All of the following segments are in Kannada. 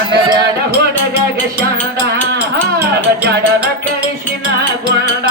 ಅನ್ನಬ್ಯಾಡ ಹುಡುಗಗ ಶಂಡ ಜಡದ ಕಳಿಸಿನ ಗುಂಡ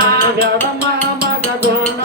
ಅನ್ನಬ್ಯಾಡ ಮಾಮಗ ಗುಣ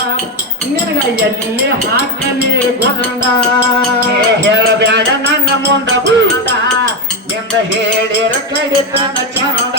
ನಿನಗ ಎಲ್ಲಿ ಹಾಕಲಿ ಗುಂಡ ಹೇಳಬ್ಯಾಡ ನನ್ನ ಮುಂದ ಬಂದ ನಿಂದ ಹೇಳಿರ ಕಡಿತನ ಚಂದ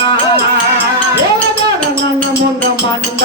ಹೇಳಬೇಡ ನನ್ನ ಮುಂದ ಮಂದ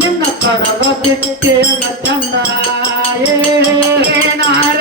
ನಿನ್ನ ಕಡದ ಬಿಟ್ಟೇನ ಚಂದ ಏನಾರ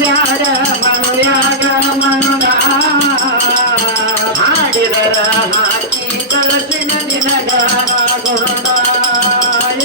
ಬ್ಯಾಡ ಮನುಯಾಗ ಮಂದ ಹಾಡಿದರ ಹಾಕಿ ಕಳಸಿನ ನಿನಗ ಗುಂಡ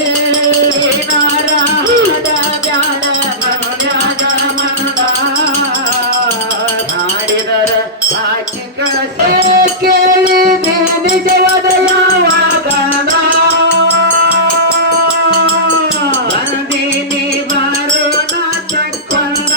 ಏನಾರ ಬ್ಯಾಡ ಮನುಯಾಗ ಮಂದ ಹಾಡಿದರ ಹಾಕಿ ಕಳಸಿ ಕೇಳಿದೆ ನಿಜವಾದ ಯಾವಾಗ ಬಂದೀನಿ ಬಾರು ನಾಚಕೊಂಡ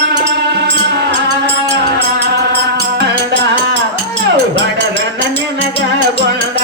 ಬಡದನ ನಿನಗ ಗೊಂಡ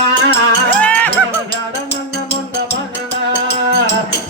ಬ್ಯಾಡ ನನ್ನ ಮುಂದ ಮಂದ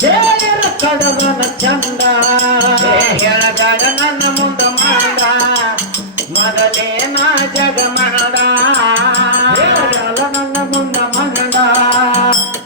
ಹೇಳಿರ ಕಡದನ ಚಂದ ಹೇಳದಾಗ ನನ್ನ ಮುಂದ ಮಾಡ ಮೊದಲೇ ನಾ ಜಗ ಮಾಡ ಹೇಳಲ್ಲ ನನ್ನ ಮುಂದ ಮಂದ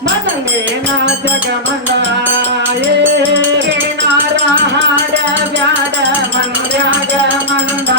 ಮೊದಲೇನ ಜಗ ಮಂದ ಏನಾರ ಹಾಡ ಬ್ಯಾಡ ಮಂದ್ಯಾಗ ಮಂದ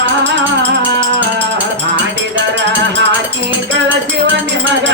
ಹಾಡಿದರ ಹಾಕಿ ಕಳಸಿವ ನಿಮಗ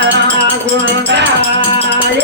ಗುಂಡ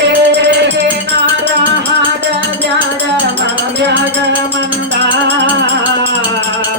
ಏನಾರ ಹಾಡ ಬ್ಯಾಡ ಮಂದ್ಯಾಗ ಮಂದ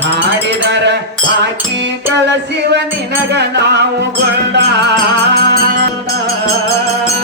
ಹಾಡಿದರ ಹಾಕಿ ಕಳಸಿವ ನಿನಗ ನಾವು ಗುಂಡ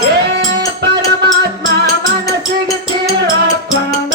ಏ ಪರಮಾತ್ಮ ಮನಸ್ಸಿಗೆ ತಿಳ್ಕೊಂಡ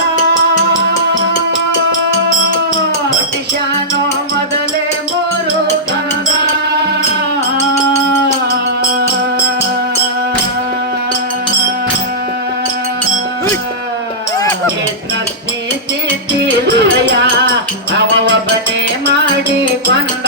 ಪಟಿಶಾನೋ ಮೊದಲೇ ಮೂರು ಗಂಧ ಸ್ಥಿತಿಲಯ ಅವ ಒಬ್ಬನೇ ಮಾಡಿಕೊಂಡ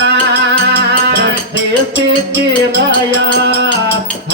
ಸ್ಥಿತಿಲಯ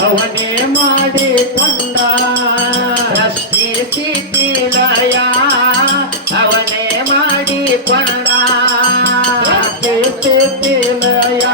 ಅವನೇ ಮಾಡಿಕೊಂಡ ಸ್ಥಿತಿಲಯ ಅವನೇ ಮಾಡಿಕೊಂಡ ಸ್ಥಿತಿಲಯ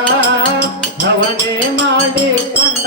ಅವನೇ ಮಾಡಿಕೊಂಡ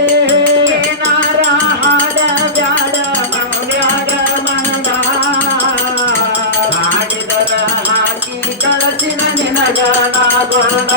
ಏನಾರ ಹಾಡ ಬ್ಯಾಡ ಮೌಲ್ಯಾಗ ಮಂದ ಹಾಡಿದರ ಹಾಕಿ ಕಳಸಿನ ನಿನಗ ಗೊಂಡ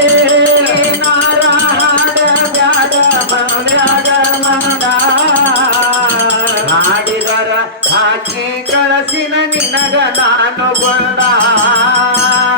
ಏನಾರ ಹಾಡ ಬ್ಯಾಡ ಮೌಲ್ಯಾಗ ಮಂದ ಹಾಡಿದರ ಹಾಕಿ ಕಳಸಿನ ನಿನಗ ನಾನು ಗೊಂಡ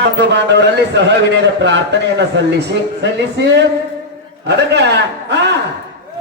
ಬಂಧು ಬಾಂಧವರಲ್ಲಿ ಸಹವಿನಯದ ಪ್ರಾರ್ಥನೆಯನ್ನು ಸಲ್ಲಿಸಿ ಅದಕ್ಕ ಆ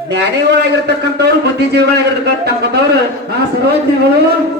ಜ್ಞಾನಿಗಳಾಗಿರ್ತಕ್ಕಂಥವ್ರು ಬುದ್ಧಿಜೀವಿಗಳಾಗಿರ್ತಕ್ಕಂಥವ್ರು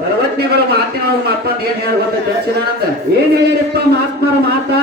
ಸರ್ವಜ್ಞಗಳು ಮಾತಿನ ಮತ್ತೊಂದು ಏನ್ ಹೇಳಿ ಗೊತ್ತಿದ್ದಾನಂದ ಏನ್ ಹೇಳಿರಪ್ಪ ಮಹಾತ್ಮರ ಮಾತಾ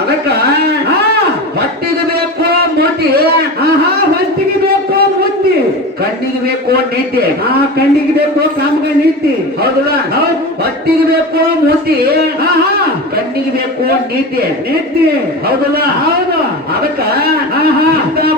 ಅದಕ್ಕ ಹೊಟ್ಟಿಗೆ ಬೇಕು ಮುಟ್ಟಿ ಹೊತ್ತಿಗೆ ಬೇಕು ಮುತ್ತಿ ಕಣ್ಣಿಗೆ ಬೇಕು ನಿದ್ದೆ ಕಣ್ಣಿಗೆ ಬೇಕು ಕಾಮಗ ನೀತಿ ಹೌದಲ್ಲ ಹೊಟ್ಟಿಗೆ ಬೇಕು ಮುಟ್ಟಿ ಕಣ್ಣಿಗೆ ಬೇಕು ನಿದ್ದೆ ನೀತಿ ಹೌದಲ್ಲ ಹೌದು ಅದಕ್ಕ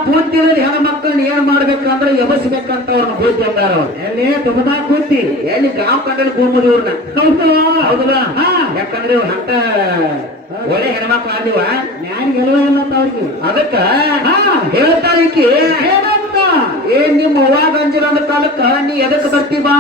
ಪೂರ್ತಿಯಲ್ಲಿ ಹೆಣ್ಣು ಮಕ್ಕಳನ್ನ ಏನ್ ಮಾಡ್ಬೇಕಂದ್ರೆ ಎಬಸ್ಬೇಕಂತ ಅವ್ರನ್ನ ಬುದ್ಧಿ ಅಂದಾರ ಅವ್ರು ಎಲ್ಲಿ ತುಂಬಾ ಕೂತಿ ಎಲ್ಲಿ ಗಾಂವ್ ಕಂಡಲ್ಲಿ ಕೂರ್ಮುದು ಇವ್ರನ್ನ ಹೌದು ಹೌದಲ್ಲ ಯಾಕಂದ್ರೆ ಇವ್ರು ಅಂತ ಒಳ್ಳೆ ಹೆಣ್ಮಕ್ಳು ಆದಿವ ಯಾರಿಗೆ ಎಲ್ಲ ಅವ್ರಿಗೆ ಅದಕ್ಕ ಹೇಳ್ತಾರಿಕಿ ಏನಂತ ಏನ್ ನಿಮ್ಮ ಅವ್ವಾಗ ಅಂಜಿಲ್ಲ ಅಂದ ಕಾಲಕ್ಕ ನೀ ಎದಕ್ ಬರ್ತಿ ಬಾ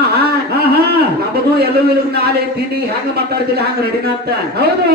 ನಮಗೂ ಎಲ್ಲವೂ ಇಲ್ಲ ನಾಳೆ ತಿನಿ ಹೆಂಗ ಮಾತಾಡ್ತಿಲ್ಲ ಹಂಗ ರೆಡಿನ ಅಂತ ಹೌದು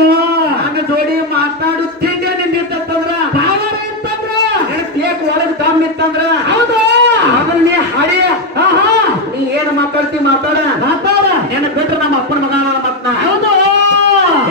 ಹಂಗ ಜೋಡಿ ಮಾತಾಡುತ್ತಿದ್ದೆ ನಿಂದಿತ್ತಂದ್ರ ಪಾವರ ಇರ್ತಂದ್ರ ತೇಕ್ ಒಳಗ್ ತಮ್ಮ ಇತ್ತಂದ್ರ ಹೌದು ಆದ್ರೆ ನೀ ಹಡಿ ನೀ ಏನ್ ಮಾತಾಡ್ತಿ ಮಾತಾಡ ಮಾತಾಡ ಏನ ಬಿಟ್ರ ನಮ್ಮ ಅಪ್ಪನ ಮಗ ಮತ್ನ ಹೌದು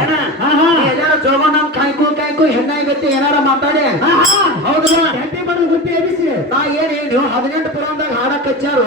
ಏನ ಎಲ್ಲಾರ ಜೋಗ ನಮ್ ಕಾಯ್ಕು ಹೆಣ್ಣಾಗತ್ತಿ ಏನಾರ ಮಾತಾಡಿ ಹೌದಲ್ಲ ಗಟ್ಟಿ ಮಾಡೋದು ಗುಟ್ಟಿ ಎಬಿಸಿ ನಾ ಏನ್ ಹೇಳಿ 18 ಪುರಾಣದಾಗ ಹಾಡಕ್ ಹಚ್ಚಾರು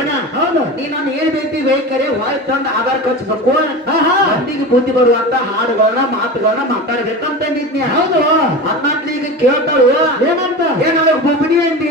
ಏನ ಹೌದು ನೀ ನಾನು ಏನ್ ಬೇಕು ವೇಕರೆ ವಾಯ್ ತಂದ ಆಧಾರ ಕಚ್ಬೇಕು ಮಂದಿಗೆ ಬುದ್ಧಿ ಬರುವಂತ ಹಾಡುಗಳನ್ನ ಮಾತುಗಳನ್ನ ಮಾತಾಡ್ಬೇಕಂತ ಅಂದಿದ್ನಿ ಹೌದು ಅನ್ನಂತ ಈಗ ಕೇಳ್ತಾಳು ಏನಂತ ಏನ್ ಅವ್ರಿಗೆ ಬುಬ್ಬಿನಿ ಅಂದಿ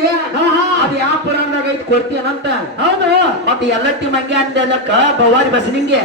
ಅದು ಯಾವ ಪುರಾಣದಾಗ ಐತಿ ಕೊಡ್ತೀಯನಂತ ಹೌದು ಮತ್ತೆ ಎಲ್ಲಟ್ಟಿ ಮಂಗೆ ಅಂದೆಲ್ಲಕ್ಕ ಬವಾರಿ ಬಸನಿಂಗೆ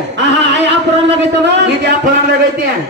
ಯಾವ ಪುರಾಣದಾಗ ಐತದ ಇದು ಯಾವ ಪುರಾಣದಾಗ ಐತಿ ಏನ್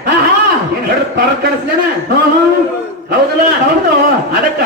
ಹಿಡಿದು ಪರ ಕಳಿಸ್ಲೇನ ಹೌದಲ್ಲ ಹೌದು ಅದಕ್ಕ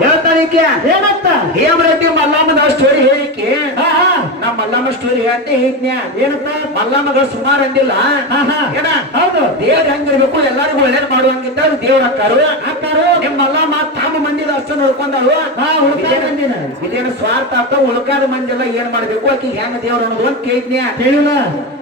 ಹೇಳ್ತಾಳೆ ಈಕೆ ಏನಂತ ಹೇಮರೆಡ್ಡಿ ಮಲ್ಲಮ್ಮದ ಸ್ಟೋರಿ ಹೇಳಿಕೆ ಹಾ ಹಾ ನಾ ಮಲ್ಲಮ್ಮ ಸ್ಟೋರಿ ಹೇಳ್ತೆ ಹೇಳ್ತೀನಿ ಏನಂತ ಮಲ್ಲಮ್ಮಗ ಸುಮಾರು ಅಂದಿಲ್ಲ ಹಾ ಹಾ ಏನ ಹೌದು ದೇವ್ರ ಹೆಂಗಿರ್ಬೇಕು ಎಲ್ಲರಿಗೂ ಒಳ್ಳೇದ್ ಮಾಡುವಂಗಿದ್ದ ದೇವ್ರ ಅಕ್ಕಾರು ಅಕ್ಕಾರು ನಿಮ್ ಮಲ್ಲಮ್ಮ ತಾಮ ಮಂದಿದ ಅಷ್ಟ ನೋಡ್ಕೊಂಡಾಳು ಹಾ ಉಳ್ತಾಯ ಬಂದಿನ ಇದೇನು ಸ್ವಾರ್ಥ ಅಂತ ಉಳ್ಕಾದ ಮಂದಿಲ್ಲ ಏನ್ ಮಾಡ್ಬೇಕು ಆಕಿ ಹೆಂಗ ದೇವ್ರ ಅನ್ನೋದು ಅಂತ ಕೇಳಿದ್ನ್ಯ ಕೇಳಿಲ್ಲ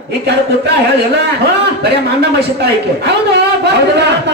ಈ ಕೆಲ ಕೂತ ಹೇಳಿಲ್ಲ ಹಾ. ಬರೇ ಮಣ್ಣ ಮಸಿತಾ ಈಕೆ ಹೌದು ಹೌದಲ್ಲ?